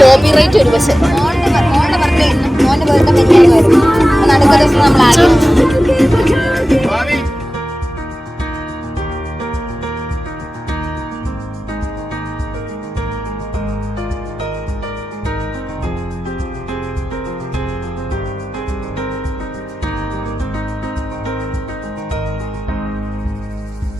Copyright ഒരു പക്ഷേ മോന്റെ വെറുതെ പറ്റിയായിരുന്നു. അടുത്ത ദിവസം നമ്മൾ ആദ്യം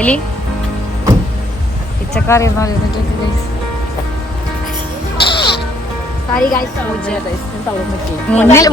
എലി പിച്ചക്കാറി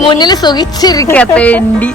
മുന്നിൽ സുഖിച്ചിരിക്കാത്ത എണ്ടി.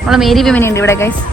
നമ്മളെ മേരി വിമനി ഉണ്ട് ഇവിടെ ഗൈസ്.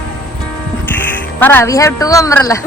പറ we have 2 umbrella.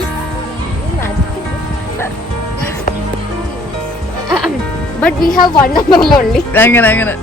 But we have 1 umbrella only. അങ്ങനെ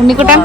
ഉണ്ണിക്കുട്ടൻ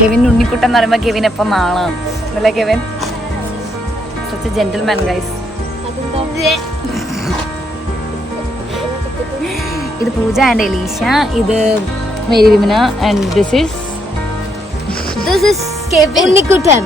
കെവിൻ ഉണ്ണിക്കുട്ടൻ എന്ന് പറയുമ്പോ കെവിൻ എപ്പം നാളാണ് അല്ലേ കെവിൻ? Such gentleman guys. ഇത് പൂജ ആൻഡ് എലീഷ, ഇത് മേരി വിമന ആൻഡ് ദിസ് ഈസ് ഉണ്ണിക്കുട്ടൻ.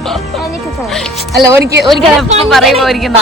അല്ല ഒരിക്കൽ എപ്പം പറയുമ്പോ ഒരിക്കൽ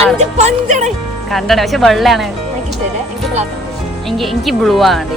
കണ്ടണേ, പക്ഷെ വെള്ളയാണ്. എനിക്ക് ബ്ലൂ ആണ്.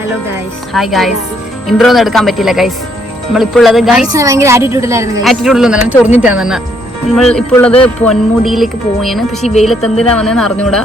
Hello guys. Hi guys. Intro ഒന്നും എടുക്കാൻ പറ്റില്ല ഗൈസ്. നമ്മളിപ്പോൾ ഉള്ളത് ഭയങ്കര ആറ്റിറ്റ്യൂഡിലൊന്നും ചൊറിഞ്ഞിട്ടാണ് തന്നെ. നമ്മൾ ഇപ്പോൾ ഉള്ളത് പൊന്മുടിയിലേക്ക് പോവുകയാണ്. പക്ഷെ ഈ വെയിലത്ത് എന്തിനാ വന്നതെന്ന് അറിഞ്ഞൂടാ.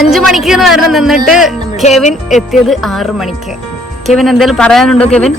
5 മണിക്ക് എന്ന് പറഞ്ഞ് നിന്നിട്ട് കെവിൻ എത്തിയത് 6 മണിക്ക്. കെവിൻ എന്തെങ്കിലും പറയാനുണ്ടോ കെവിൻ?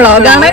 വ്ളോഗാണ്.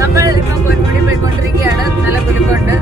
നമ്മൾ ഇപ്പൊ പൊന്മുടി പോയിക്കൊണ്ടിരിക്കുകയാണ്. നല്ല കുടുംബമുണ്ട്.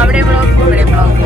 അവിടെ ബ്ലോഗ് ഇവിടെ ബ്ലോഗ്.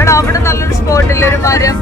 എടാ അവിടെ നല്ലൊരു സ്പോട്ടില്ല, ഒരു മരം.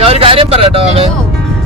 ഞാൻ ഒരു കാര്യം പറയട്ടോ,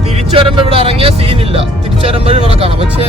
തിരിച്ചു വരുമ്പോ ഇവിടെ ഇറങ്ങിയ സീനില്ല. തിരിച്ചു വരുമ്പോ ഇവിടെ കാണാം. പക്ഷേ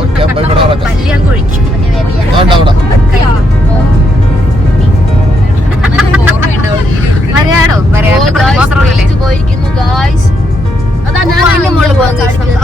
ഓക്കെ, അപ്പൊ ഇവിടെ ഇറങ്ങാം. വേണ്ട അവിടെ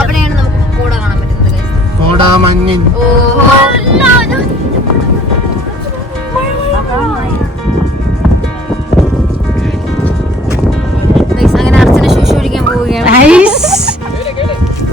അവിടെയാണ് നമുക്ക് കോട കാണാൻ പറ്റുന്നത്. കോടാമഞ്ഞിൻ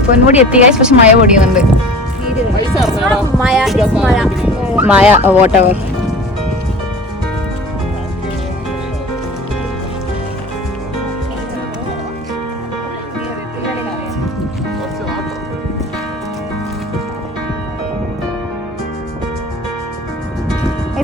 പൊന്മുടി എത്തി ഗൈസ്. പക്ഷെ മഴ പൊടിയുന്നുണ്ട്. മഴ വോട്ടെവർ.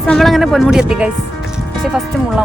നമ്മളങ്ങനെ പൊന്മുടി എത്തി ഗൈസ്. പക്ഷെ ഫസ്റ്റ് മുള്ള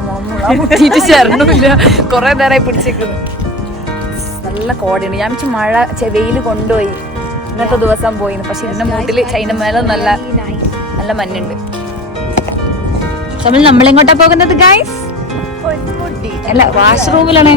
മുട്ടിയിട്ട് ചേർന്നില്ല. കൊറേ നേരമായി പിടിച്ചേക്കുന്നു. നല്ല കോടയാണ്. ഞാൻ വെച്ച് മഴ വെയിൽ കൊണ്ടുപോയി ഇന്നത്തെ ദിവസം പോയിന്ന്. പക്ഷെ ഇതിന്റെ മൂട്ടില് ചൈന മേലെ നല്ല നല്ല മഞ്ഞുണ്ട്. നമ്മളെങ്ങോട്ടാ പോകുന്നത് ഗൈസ്? അല്ല, വാഷ്റൂമിലാണ്.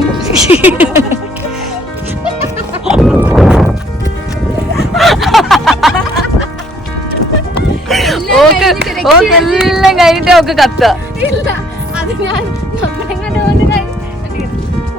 എല്ലാം കഴിഞ്ഞിട്ട് ഒക്കെ കത്ത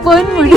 പൊന്മുടി.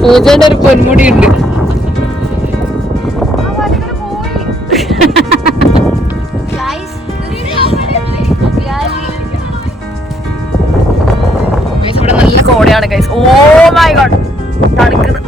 പൂജയുടെ ഒരു പൊന്മുടി ഉണ്ട്. ഇവിടെ നല്ല കോടയാണ് ഗൈസ്. ഓ മൈ ഗോഡ്, തണുക്കുന്നത്.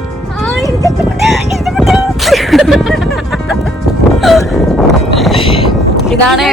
ഇതാണ്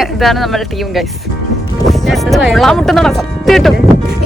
നമ്മുടെ ടീം ഗൈസ്. വെള്ളം മുട്ടുന്ന സത്യമായിട്ടും.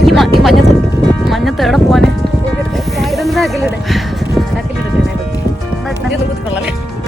ഈ മഞ്ഞത്ത് എവിടെ പോവാന്?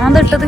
അതെട്ടത്.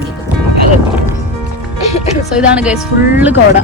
സോ ഇതാണ് ഗൈസ് ഫുള്ള് കോട.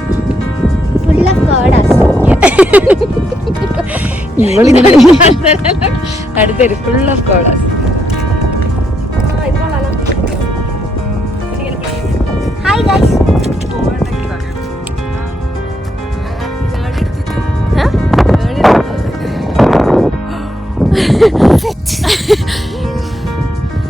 ഇവളിങ്ങനെ അടുത്തരും ഫുൾ ഓഫ് കോട. Hi guys.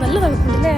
നല്ല തണുപ്പുണ്ടല്ലേ?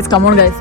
Guys, come on guys.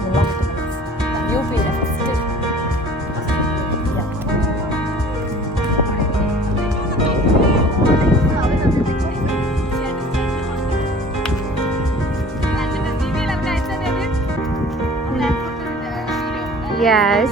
Yes.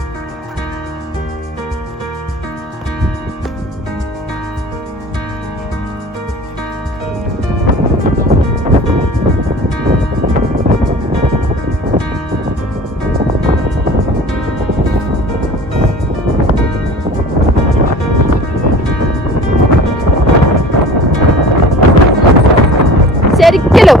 ശരിക്കലും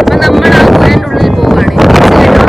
അപ്പൊ നമ്മൾ ആ ഗുഹന്റെ ഉള്ളിൽ പോവാണ്.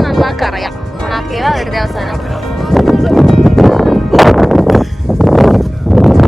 നന്നാക്കറിയാം ഓണാക്കിയതാ വെറുതെ അവസാനം.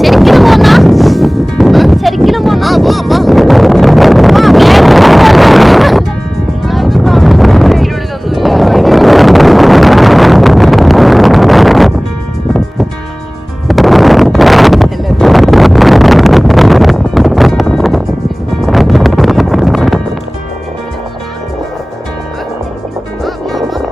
ശരിക്കും പോന്നാ ശരിക്കും പോന്നാ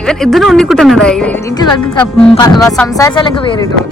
ഇവൻ ഇതിന് ഉണ്ണിക്കുട്ടനുണ്ടാ. എനിക്ക് സംസാരിച്ചാലെനിക്ക് പേര് കിട്ടുള്ളൂ.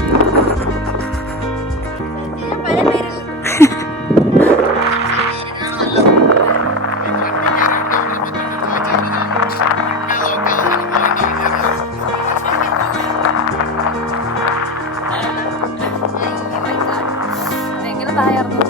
എങ്ങനെ തായായിരുന്നു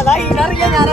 അതാ ഇനറിയാ ഞാൻ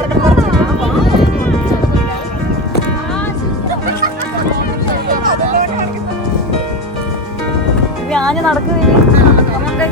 ആഞ്ഞ നടക്കുന്നില്ലേ.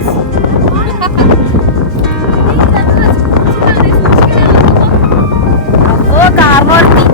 ഓ കാർമോർത്തി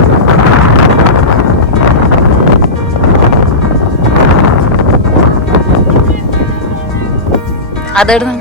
അതെടുന്ന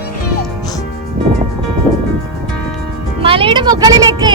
മലയുടെ മുകളിലേക്ക്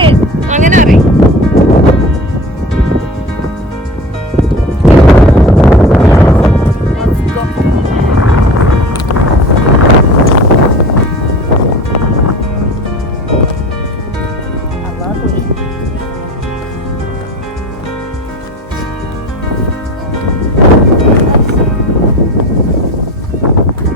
അങ്ങനെ അറിയാം.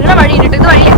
നിങ്ങളുടെ വഴി ഉണ്ട് ഇത് വഴിയാ.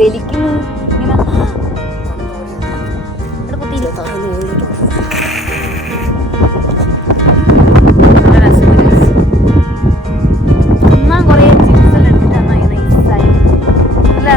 വലിക്കുന്നു ഇങ്ങനെ തിന്നാൻ കൊറേ ചിപ്സ് എല്ലാം എടുത്തിട്ടാണ് നൈസായി അല്ലേ.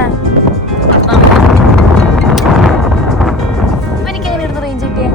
ഇവനിക്ക് എങ്ങനെ എടുത്ത് റേഞ്ച് കിട്ടിയേ?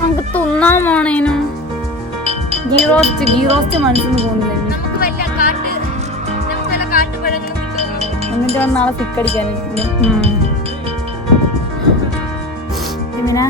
നമുക്ക് തിന്നാമോണേനും ഗീ റോസ്റ്റ് മനസ്സിന്ന് പോകുന്നില്ല. എന്നിട്ട് വന്ന് നാളെ സിക്കടിക്കാനായിട്ട് പിന്നെ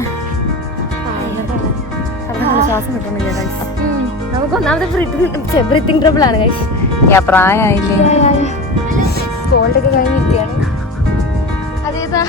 ശ്വാസം കിട്ടുന്നില്ല. നമുക്ക് ഒന്നാമത് ബ്രീത്തിങ് ട്രബിൾ ആണ്. പ്രായമായില്ലേ? കോൾഡ് ഒക്കെ കഴിഞ്ഞിരിക്കുകയാണ്. അതേതാ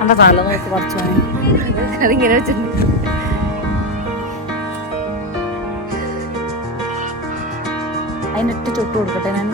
എന്റെ തല നോക്ക് പറിച്ചു അതിങ്ങനെ വെച്ചിട്ടുണ്ട്. അതിനിട്ട് ചുട്ടു കൊടുക്കട്ടെ ഞാൻ.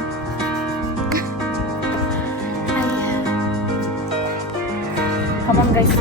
അപ്പം ഗൈസ്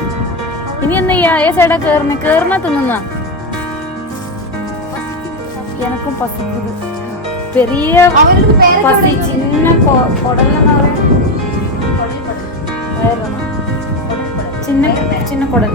ഇനി എന്താ ചെയ്യാ? ഏ സൈഡാ കേറുന്ന തിന്നുന്ന എനക്കും പസിപ്പത് പെരിയ പസി ചിന്ന കൊടലെന്നാ പറയാ, ചിന്ന കൊടൽ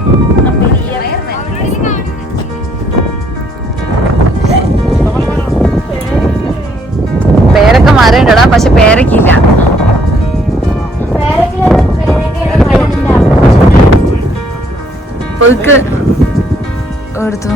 പേരൊക്കെ മരണ്ടടാ, പക്ഷെ പേരക്കില്ല. എടുത്തു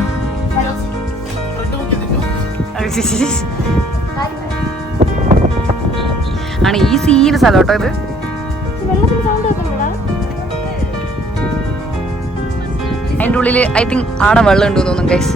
ആണ് ഈ സീന് സ്ഥലം കേട്ടോ ഇത്. അതിന്റെ ഉള്ളില് ഐ തിങ്ക് ആടെ വെള്ളം ഉണ്ട് തോന്നും ഗൈസ്.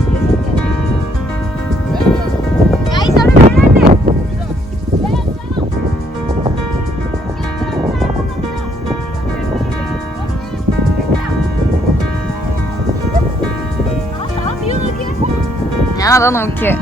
ഞാൻ അതാ നോക്കിയേ.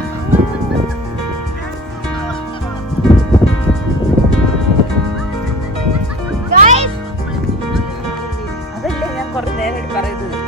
അതല്ലേ ഞാൻ കുറച്ച് നേരം പറയുന്നത്.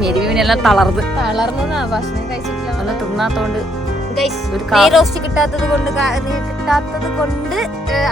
മേരിവിനെല്ലാം തളർന്നതാ ഭക്ഷണം കഴിച്ചിട്ടില്ല, ഒന്നും തിന്നാത്തോണ്ട്. റോസ്റ്റ് കിട്ടാത്തത് കൊണ്ട്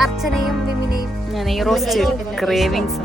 അർച്ചനയും വിമിനെയും ഞാൻ ഈ റോസ്റ്റ് ക്രേവിങ്സ്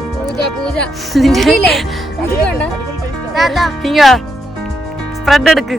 സ്പ്രെഡ് എടുക്ക്.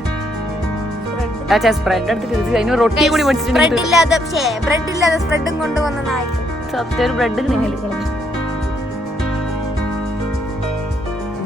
സ്പ്രെഡ് എടുത്തിട്ട് അതിന് റൊട്ടി കൂടി ബ്രെഡ് ഇല്ലാതെ സ്പ്രെഡും കൊണ്ടുവന്ന നായ്ക്ക് സത്യം ഒരു ബ്രെഡ് നിങ്ങൾ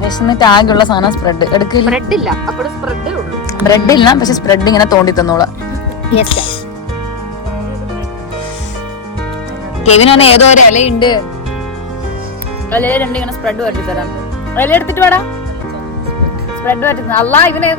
വിശന്നിട്ട് ആകെയുള്ള സാധനം സ്പ്രെഡ് എടുക്കില്ല. ബ്രെഡ് ഇല്ല, അപ്പോൾ സ്പ്രെഡേ ഉള്ളൂ. ബ്രെഡ് ഇല്ല, പക്ഷെ സ്പ്രെഡ് ഇങ്ങനെ തോണ്ടി തന്നോളാം. കെവിൻ പറഞ്ഞ ഏതോ ഒരു ഇലയുണ്ട്, ഇലയില് 2 ഇങ്ങനെ സ്പ്രെഡ് പറ്റി തരാം. ഇല എടുത്തിട്ട് വേടാ സ്പ്രെഡ് പറ്റുന്ന അല്ല ഇവന്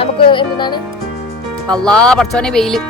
നമുക്ക് എന്താണ് അല്ലാ പഠിച്ചോനെ വെയില്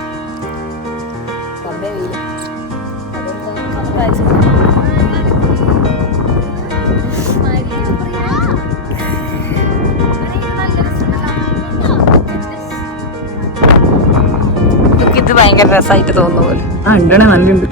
ഇത് ഭയങ്കര രസമായിട്ട് തോന്നുന്ന പോലെ. ഉണ്ടണേ നല്ലുണ്ട്.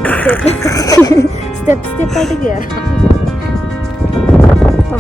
സ്റ്റെപ്പ് സ്റ്റെപ്പായിട്ട് കയറാം.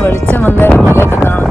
വെളിച്ചം വന്നാലും നല്ലത് കാണാം.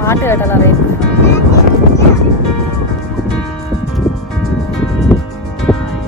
പാട്ട് കേട്ടാൽ അറിയാം.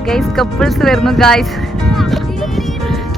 ഗൈസ് കപ്പിൾസ് വരുന്നു ഗൈസ്,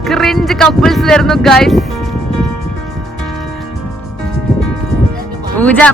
ക്രിഞ്ച് കപ്പിൾസ് വരുന്നു ഗൈസ്.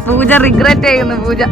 പൂജ റിഗ്രറ്റ് ചെയ്യുന്നു പൂജ.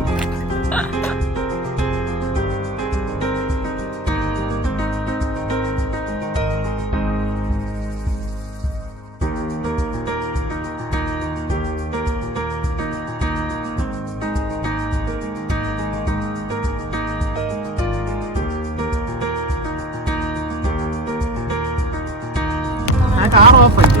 കാർ ഓഫ് ആയിട്ട്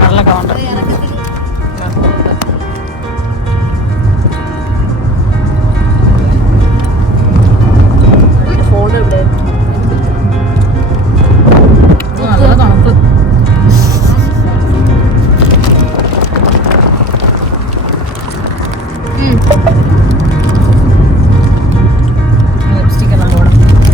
വെള്ളമൊക്കെ ഉണ്ട്.